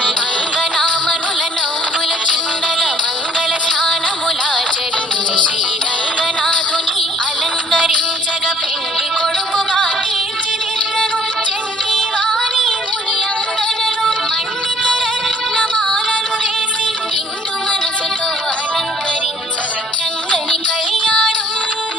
అంగనామనుల నవ్వుల చిందల మంగళ స్నానములాచరించి శ్రీరంగనాథుని అలంకరించగ పెండ్లి కొడుకుగా తీర్చిదిద్దను చంటి వాణి ముని అంగనలు మండిత రత్నమాలలు వేసి నిండు మనసుతో అలంకరించగ రంగని కళ్యాణం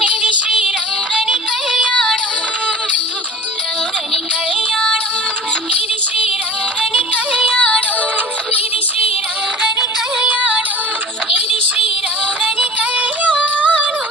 ఇది శ్రీరంగని కళ్యాణం రంగని కళ్యాణం ఇది శ్రీరంగని కళ్యాణం ఇది శ్రీరంగని కళ్యాణం ఇది శ్రీరంగని కళ్యాణం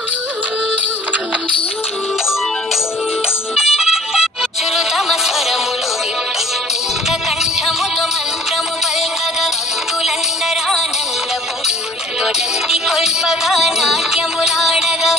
చురుతమ స్వరములు విప్పి ముక్త కంఠముతో మంత్రము పల్కగ భక్తులందరానంద పొంగులలో రక్తి కొల్పగా నాట్యములాడగా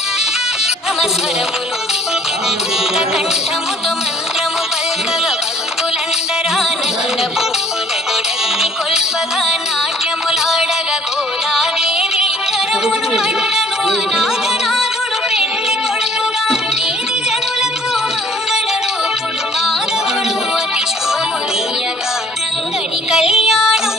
తమ స్వరములు విప్పి ముక్త కంఠముతో మంత్రము పల్కగ భక్తులందరానంద పొంగులలో రక్తి కొల్పగా నాట్యములాడగా గోదాదేవి కరమును పట్టను అనాథనాథుడు పెళ్లి కొడుకుగా నీది జనులకు మంగళ రూపుడు మాధవుడు అతి శుభములీయగా రంగని కళ్యాణం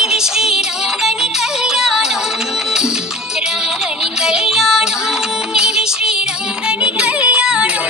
ఇది శ్రీరంగని కళ్యాణం రంగని కళ్యాణం ఇది శ్రీరంగని కళ్యాణం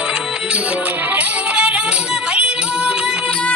రంగ రంగ వైభోగంగా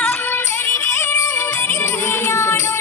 జరిగే రంగని కళ్యాణం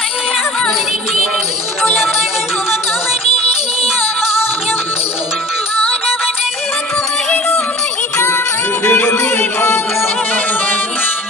కన్నవారికి కుల పండుగ కమనీయ భాగ్యం మానవ జన్మకు మహిళ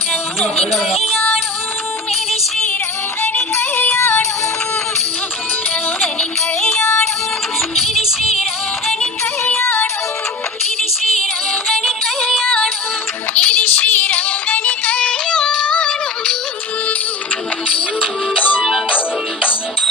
రంగని కళ్యాణం